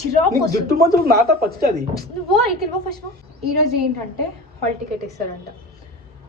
చిరాకు జుట్టు మాత్రం నాట పచ్చది. నువ్వు ఇక్కడ ఫస్ట్ ఈరోజు ఏంటంటే హాల్ టికెట్ ఇస్తారంట.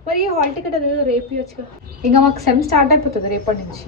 మరి హాల్ టికెట్ అది రేపు ఇవ్వచ్చుగా, ఇంకా మాకు సెమ్ స్టార్ట్ అయిపోతుంది రేపటి నుంచి.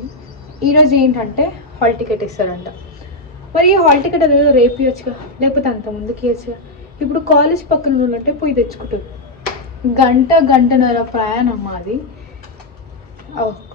ఈరోజు ఏంటంటే హాల్ టికెట్ ఇస్తారంట. మరి హాల్ టికెట్ అది రేపు ఇవ్వచ్చుగా, లేకపోతే అంత ముందుకు ఇవ్వచ్చుగా. ఇప్పుడు కాలేజ్ పక్కన ఉంటే పోయి తెచ్చుకుంటుంది. గంటన్నర ప్రయాణం మాది.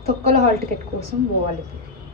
తొక్కల హాల్ టికెట్ కోసం పోవాలి,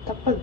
తప్పదు.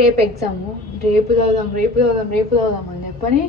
రేపు ఎగ్జాము, రేపు చదువుదాం అని చెప్పని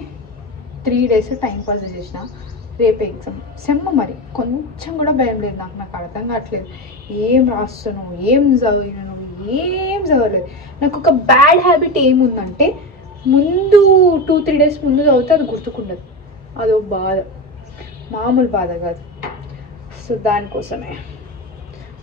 3 days టైం పాస్ చేసిన. రేపు ఎగ్జామ్ సెమ్, మరి కొంచెం కూడా భయం లేదు నాకు అర్థం కావట్లేదు. ఏం రాస్తున్నాను, ఏం చదవలేదు. నాకు ఒక బ్యాడ్ హ్యాబిట్ ఏముందంటే, ముందు 2-3 days ముందు చదివితే అది గుర్తుకుండదు. అదో బాధ, మామూలు బాధ కాదు. సో దానికోసమే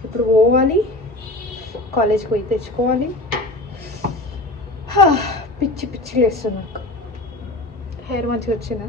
ఇప్పుడు పోవాలి, కాలేజ్కి పోయి తెచ్చుకోవాలి. పిచ్చి వేస్తుంది నాకు. హెయిర్ మంచిగా వచ్చిందా?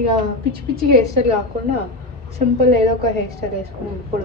ఇక పిచ్చి హెయిర్ స్టైల్ కాకుండా సింపుల్ ఏదో ఒక హెయిర్ స్టైల్ వేసుకున్నాం. ఇప్పుడు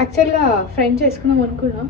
యాక్చువల్గా ఫ్రెండ్స్ వేసుకుందాం అనుకున్నా,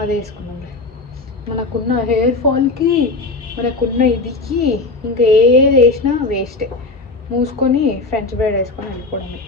అది వేసుకున్నాంలే. మనకున్న హెయిర్ ఫాల్కి, మనకున్న ఇదికి ఇంకా ఏది వేసినా వేస్టే. మూసుకొని ఫ్రెంచ్ బ్రైడ్ వేసుకొని వెళ్ళిపోవడమే.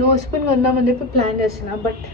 నోస్ పిన్ కొందామని చెప్పి ప్లాన్ చేస్తున్నా, బట్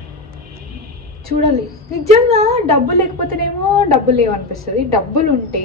చూడాలి. నిజంగా డబ్బులు లేకపోతేనేమో డబ్బులు లేవనిపిస్తుంది. డబ్బులు ఉంటే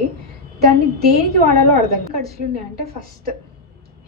దాన్ని దేనికి వాడాలో అర్థం. ఖర్చులు ఉన్నాయంటే ఫస్ట్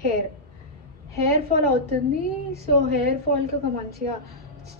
హెయిర్ ఫాల్ అవుతుంది. సో హెయిర్ ఫాల్కి ఒక మంచిగా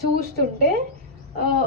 చూస్తుంటే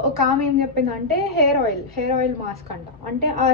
ఒక ఆమె ఏం చెప్పిందంటే హెయిర్ ఆయిల్ మాస్క్ అంట. అంటే ఆ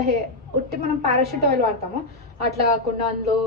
ఉట్టి మనం పారాషూట్ ఆయిల్ వాడతామో అట్లా కాకుండా అందులో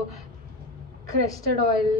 క్రెస్టర్డ్ ఆయిల్,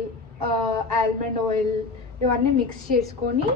ఆల్మండ్ ఆయిల్ ఇవన్నీ మిక్స్ చేసుకొని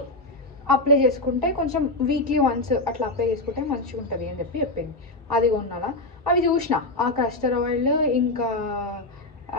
అప్లై చేసుకుంటే, కొంచెం వీక్లీ వన్స్ అట్లా అప్లై చేసుకుంటే మంచిగా ఉంటుంది అని చెప్పింది. అది కొన్నాలా. అవి చూసిన, ఆ క్యాస్టర్ ఆయిల్ ఇంకా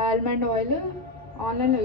ఆల్మండ్ ఆయిల్ ఆన్లైన్లో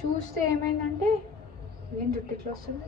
చూస్తే ఏమైందంటే, ఏం జుట్టు ఇట్లా వస్తుంది,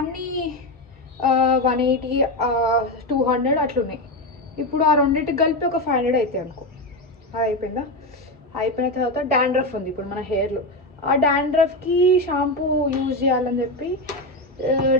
అన్నీ 180, 200 అట్లున్నాయి. ఇప్పుడు ఆ రెండింటికి కలిపి ఒక 500 అవుతాయి అనుకో. అది అయిపోయిందా? అయిపోయిన తర్వాత డాండ్రఫ్ ఉంది ఇప్పుడు మన హెయిర్లో. ఆ డాండ్రఫ్కి షాంపూ యూజ్ చేయాలని చెప్పి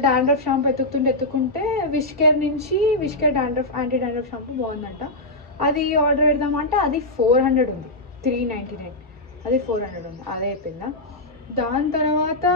డాండ్రఫ్ షాంపూ ఎత్తుకుంటే విష్కేర్ డాండ్రఫ్ యాంటీ డాండ్రఫ్ షాంపూ బాగుందంట. అది ఆర్డర్ పెడదామంటే అది 400 ఉంది, 399. అది 400 ఉంది. అదే అయిపోయిందా? దాని తర్వాత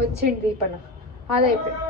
వచ్చింది దీపన, అది అయిపోయింది.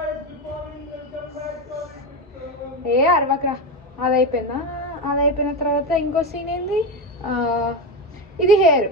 అరవకరా. అది అయిపోయిందా? అది అయిపోయిన తర్వాత ఇంకో సీన్ ఏంది, ఇది హెయిర్.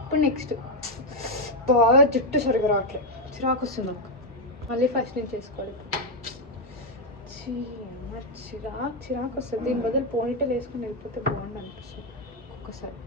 ఇప్పుడు నెక్స్ట్ బాగా జుట్టు సరిగా రావట్లేదు, చిరాకు వస్తుంది నాకు. మళ్ళీ ఫస్ట్ నుంచి చేసుకోవాలి. చిరాకు వస్తుంది. దీని బదులు పోనీటేల్ వేసుకుని వెళ్ళిపోతే బాగుండు అనిపిస్తుంది ఒక్కొక్కసారి.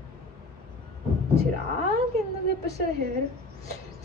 చిరాకు ఎందుకు తెప్పిస్తుంది హెయిర్.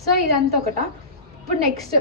సో ఇదంతా ఒకట. ఇప్పుడు నెక్స్ట్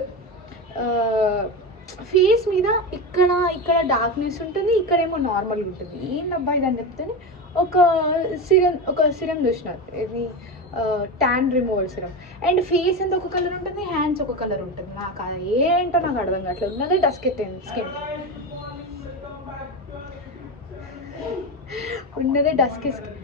ఫేస్ మీద ఇక్కడ డార్క్నెస్ ఉంటుంది, ఇక్కడేమో నార్మల్గా ఉంటుంది. ఏందబ్బా ఇదని చెప్తే ఒక సిరం చూసినారు, ఇది tan removal serum. And face ఎంత ఒక కలర్ ఉంటుంది, హ్యాండ్స్ ఒక కలర్ ఉంటుంది. నాకు అది ఏంటో నాకు అర్థం కావట్లేదు. ఉన్నదే డస్క్ స్కిన్, ఉన్నదే డస్క్ స్కిన్.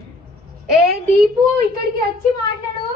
దీపు ఇక్కడికి వచ్చి మాట్లాడు.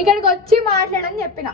ఇక్కడికి వచ్చి మాట్లాడని చెప్పిన.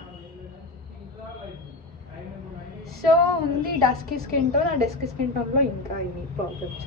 సో ఉంది డస్కీ స్కిన్ టోన్. ఆ డస్కీ స్కిన్ టోన్లో ఇంకా ఇవి ప్రాబ్లమ్స్.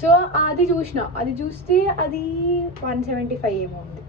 సో అది చూస్తే అది 175 ఏమో ఉంది.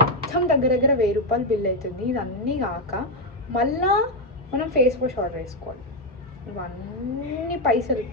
మొత్తం దగ్గర 1000 రూపాయలు బిల్ అవుతుంది. ఇదన్నీ కాక మళ్ళా మనం ఫేస్ వాష్ ఆర్డర్ చేసుకోవాలి. ఇవన్నీ పైసలు,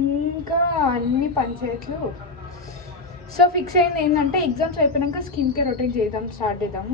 ఇంకా అన్ని పంచాయతీలు. సో ఫిక్స్ అయింది ఏంటంటే, ఎగ్జామ్స్ అయిపోయాక స్కిన్ కేర్ రొటీన్ స్టార్ట్ చేద్దాం.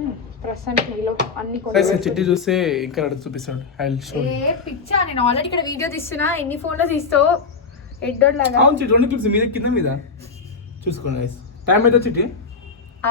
ప్రస్తుతానికి మీలో అన్ని చిట్టి చూస్తే ఇంకా చూపిస్తాడు. పిచ్చా, నేను ఆల్రెడీ ఇక్కడ వీడియో తీస్తున్నా. ఎన్ని ఫోన్లో తీస్తావు ఎడ్డోడ్ లాగా. రెండు క్లిప్స్ మీద కింద మీద చూసుకోండి. టైం అయితే చిట్టి.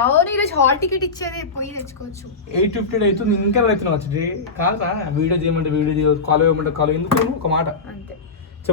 అవును, ఈరోజు హాల్ టికెట్ ఇచ్చేది, పోయి తెచ్చుకోవచ్చు. 8:15 అవుతుంది, ఇంకా అవుతున్నావు చిట్టి. కాదా వీడియో చేయమంటే వీడియో, కాల్ ఇవ్వమంటే కాల్. ఎందుకు ఒక మాట అంతే,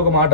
ఒక మాట.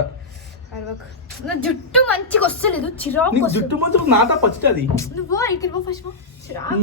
నా జుట్టు మంచిగా వస్తలేదు, చిరాకు. జుట్టు మాత్రం నాట పచ్చది. నువ్వు ఇక్కడ ఫస్ట్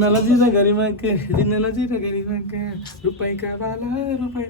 నలజీర గరిమాకే, ఇది నలజీర గరిమాకే, రూపాయి కావాలా రూపాయి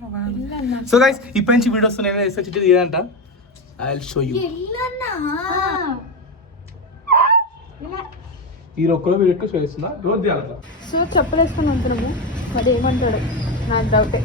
కావాలా. సో గైస్ ఇప్పటి నుంచి వీడియోస్ నేను వేస్తే చిట్టి తీయదంట. I will show you. ఈ ఒక్కరో వీడియో ఎక్కువ చేస్తున్నా రోజు చేయాలి అట్లా. సో చెప్పలేసుకొని ఉంటున్నాము, మరి ఏమంటాడు నాకు డౌటే.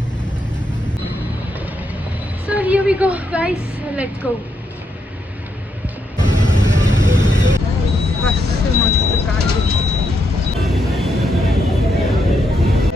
So here we go guys, let's go. మస్తు మస్తు కాదు,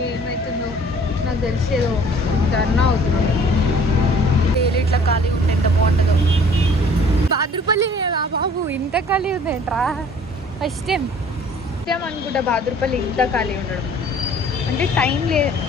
ఏమవుతుందో నాకు తెలిసేదో ధర్నా అవుతుంది. డైలీ ఇట్లా ఖాళీ ఉంటే ఎంత బాగుంటుందో. బాద్రుపల్లి బాబు ఇంత ఖాళీ ఉందేంట్రా, ఫస్ట్ టైం అనుకుంటా బాద్రుపల్లి ఇంత ఖాళీ ఉండడం. అంటే టైం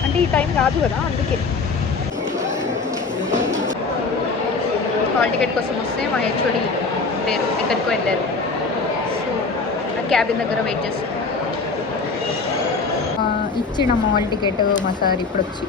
అంటే ఈ టైం కాదు కదా, అందుకే. హాల్ టికెట్ కోసం వస్తే మా హెచ్ఓడి లేరు, ఎక్కడికి వెళ్ళారు. సో ఆ క్యాబిన్ దగ్గర వెయిట్ చేస్తాం. ఇచ్చిన హాల్ టికెట్ మా సార్ ఇప్పుడు వచ్చి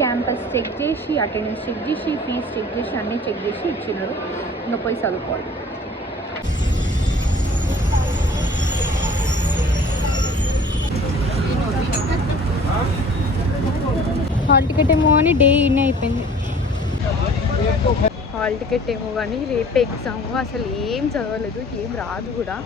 క్యాంపస్ చెక్ చేసి, అటెండెన్స్ చెక్ చేసి, ఫీజు చెక్ చేసి, అన్నీ చెక్ చేసి ఇచ్చినారు. ఇంకా పోయి చదువుకోవాలి. హాల్ టికెట్ ఏమో అని డే ఇన్నే అయిపోయింది. హాల్ టికెట్ ఏమో కానీ రేపే ఎగ్జామ్. అసలు ఏం చదవలేదు, ఏం రాదు కూడా,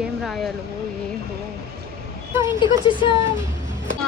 ఏం రాయాలో ఏంటో. ఇంటికి వచ్చేసాం.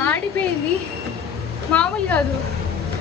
ఆడిపోయింది మామూలు కాదు.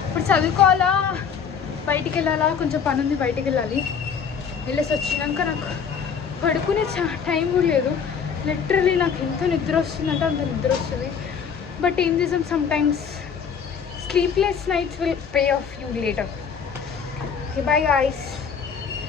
ఇప్పుడు చదువుకోవాలా, బయటికి వెళ్ళాలా, కొంచెం పని ఉంది, బయటికి వెళ్ళాలి. వెళ్ళేసి వచ్చినాక నాకు పడుకునే టైం కూడా లేదు. లిటరలీ నాకు ఎంత నిద్ర వస్తుందంటే అంత నిద్ర వస్తుంది. బట్ ఏం చేసాం, some times sleepless nights will pay off you later. Okay bye guys.